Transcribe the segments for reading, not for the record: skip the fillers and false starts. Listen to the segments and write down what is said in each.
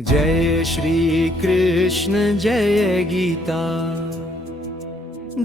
जय श्री कृष्ण जय गीता,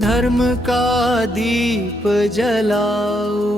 धर्म का दीप जलाओ।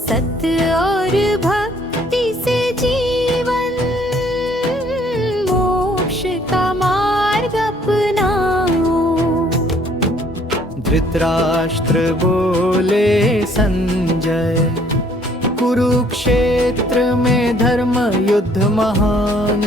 सत्य और भक्ति से जीवन, मोक्ष का मार्ग अपनाओ। धृतराष्ट्र बोले संजय, कुरुक्षेत्र में धर्म युद्ध महान।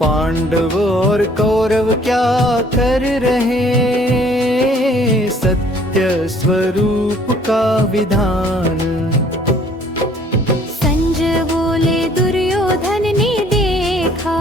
पांडव और कौरव क्या कर रहे, सत्य स्वरूप का विधान। संजय बोले दुर्योधन ने देखा,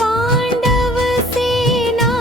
पांडव सेना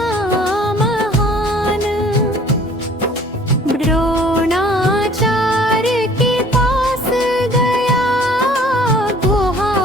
महान। द्रोणाचार्य के पास गया, गुहा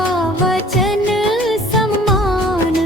वचन सम्मान।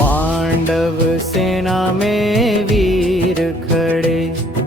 पांडव सेना में वीर खड़े,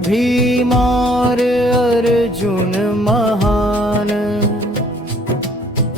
भीम और अर्जुन महान।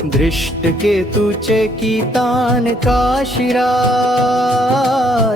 धृष्टकेतु चेकितान का शिरा,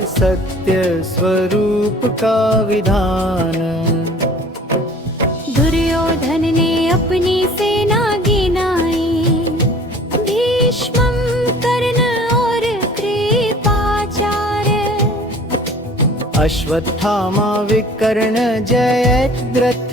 सत्य स्वरूप का विधान। दुर्योधन ने अपनी सेना गिनाई, भीष्मं कर्ण और कृपाचार्य। अश्वत्थामा विकर्ण जयद्रथ,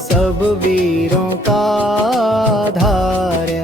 सब वीरों का आधार्य।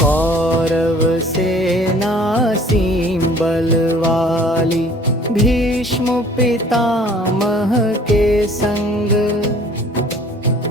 कौरव सेना सीम बल वाली, भीष्म पितामह के संग।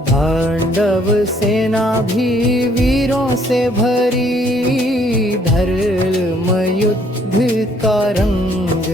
पांडव सेना भी वीरों से भरी, धर्म युद्ध का रंग।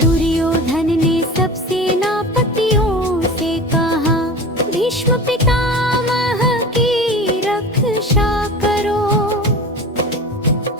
दुर्योधन ने सब सेनापतियों से कहा, भीष्म पितामह की रक्षा करो।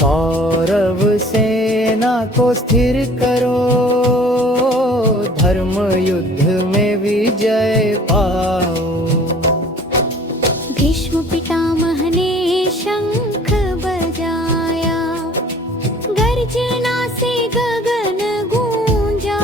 कौरव सेना को स्थिर करो, धर्म युद्ध में विजय पाओ। भीष्म पितामह ने शंख बजाया, गर्जना से गगन गूंजा।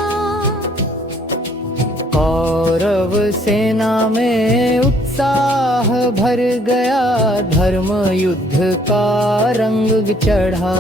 कौरव सेना में उत्साह भर गया, धर्म युद्ध का रंग चढ़ा।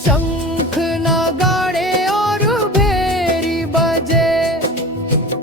शंख नगाड़े और भेरी बजे,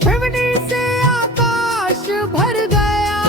त्रिवेणी से आकाश भर गया।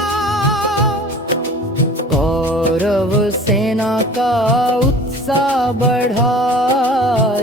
कौरव सेना का उत्साह बढ़ा,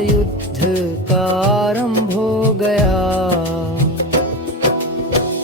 युद्ध का आरंभ हो गया।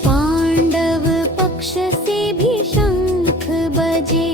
पांडव पक्ष से भी शंख बजे,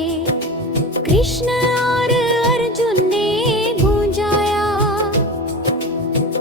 कृष्ण और अर्जुन ने गूंजाया।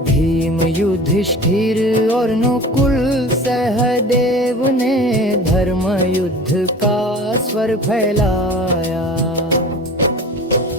भीम युधिष्ठिर और नकुल सहदेव ने धर्म युद्ध का स्वर फैलाया।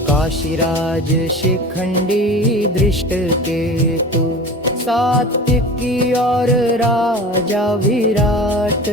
काशीराज शिखंडी दृष्टकेतु, सात्विकी और राजा विराट।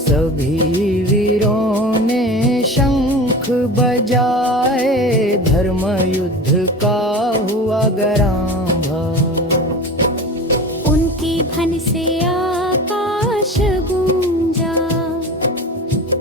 सभी वीरों ने शंख बजाए, धर्म युद्ध का हुआ गरांभा। उनकी धन से आकाश गूंजा,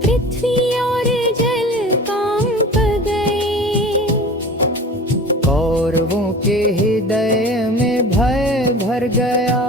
पृथ्वी और जल कांप गए। कौरवों के हृदय में भय भर गया,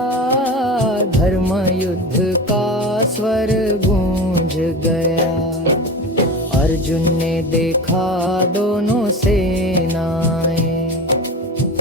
धर्म युद्ध का स्वर गूंज गया। अर्जुन ने देखा दोनों सेनाएं,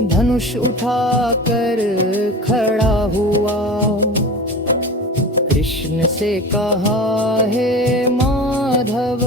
धनुष उठाकर खड़ा हुआ। कृष्ण से कहा, हे माधव,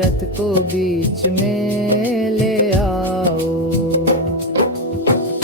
रथ को बीच में ले आओ।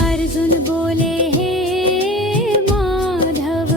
अर्जुन बोले, हे माधव,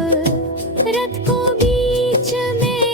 रथ को बीच में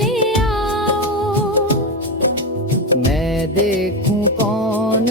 ले आओ। मैं देखूं कौन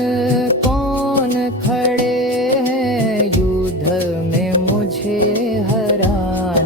कौन खड़े हैं, युद्ध में मुझे हराने।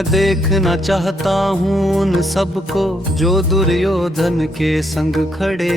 मैं देखना चाहता हूँ उन सबको जो दुर्योधन के संग खड़े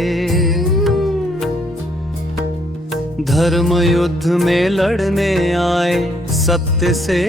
धर्म युद्ध में लड़ने आए, सत्य से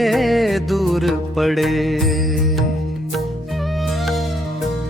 दूर पड़े।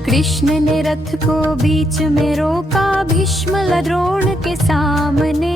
कृष्ण ने रथ को बीच में रोका, भीष्म द्रोण के सामने।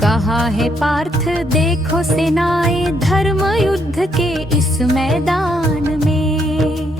कहा है पार्थ देखो सेनाएं धर्म युद्ध के इस मैदान में।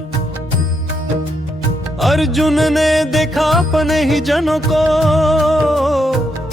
अर्जुन ने देखा अपने ही जनों को,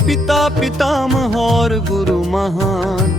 पिता पितामह और गुरु महान,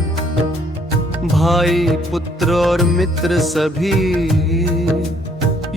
भाई पुत्र और मित्र सभी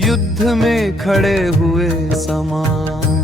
युद्ध में खड़े हुए समान।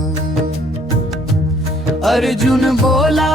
अर्जुन बोला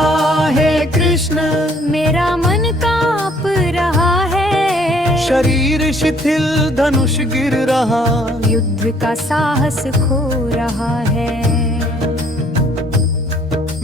हे कृष्ण मेरा मन कांप रहा है, शरीर शिथिल धनुष गिर रहा, युद्ध का साहस खो रहा है।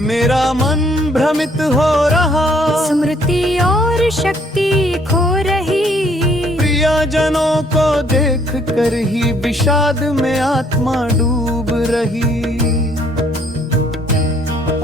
मेरा मन भ्रमित हो रहा, स्मृति और शक्ति खो रही, प्रियजनों को देख कर ही विषाद में आत्मा डूब रही।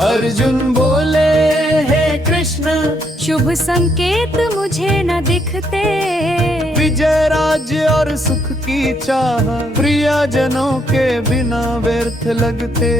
अर्जुन बोले हे कृष्ण शुभ संकेत मुझे न दिखते, विजय राज्य और सुख की चाह प्रियजनों के बिना व्यर्थ लगते।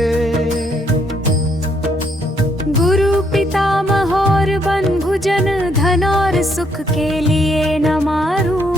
गुरु पितामह और बंधुजन धन और सुख के लिए न मारूं।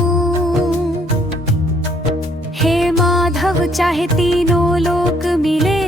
हे माधव चाहे तीनों लोक मिले,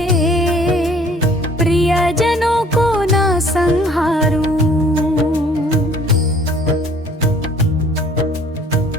प्रियजनों को न संहारूं।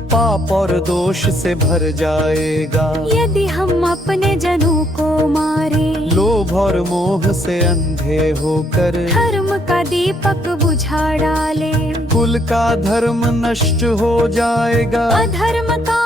पाप और दोष से भर जाएगा यदि हम अपने जनों को मारे, लोभ और मोह से अंधे होकर धर्म का दीपक बुझा डाले। कुल का धर्म नष्ट हो जाएगा, अधर्म का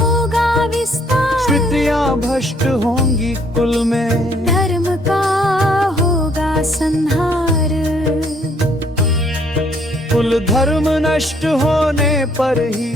होगा विस्तार, श्रुतियाँ भ्रष्ट होंगी कुल में, धर्म का होगा संहार। कुल धर्म नष्ट होने पर ही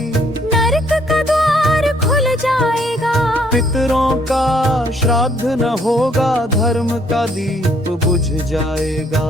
नरक का द्वार खुल जाएगा, पितरों का श्राद्ध न होगा, धर्म का दीप बुझ जाएगा।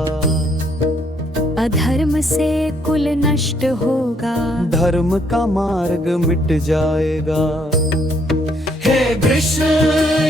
अधर्म से कुल नष्ट होगा, धर्म का मार्ग मिट जाएगा। हे कृष्ण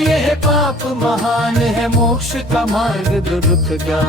यह पाप महान है, मोक्ष का मार्ग रुक जा।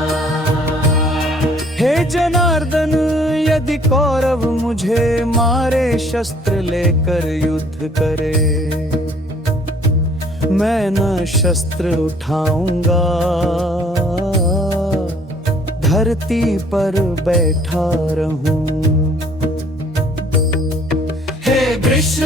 हे जनार्दन यदि कौरव मुझे मारे, शस्त्र लेकर युद्ध करे, मैं न शस्त्र उठाऊंगा, धरती पर बैठा रहूं। हे कृष्ण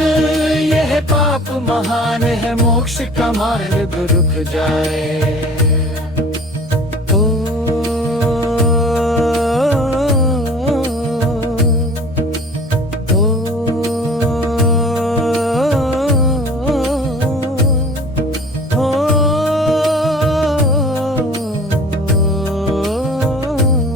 यह पाप महान है, मोक्ष का मार्ग रुक जाए।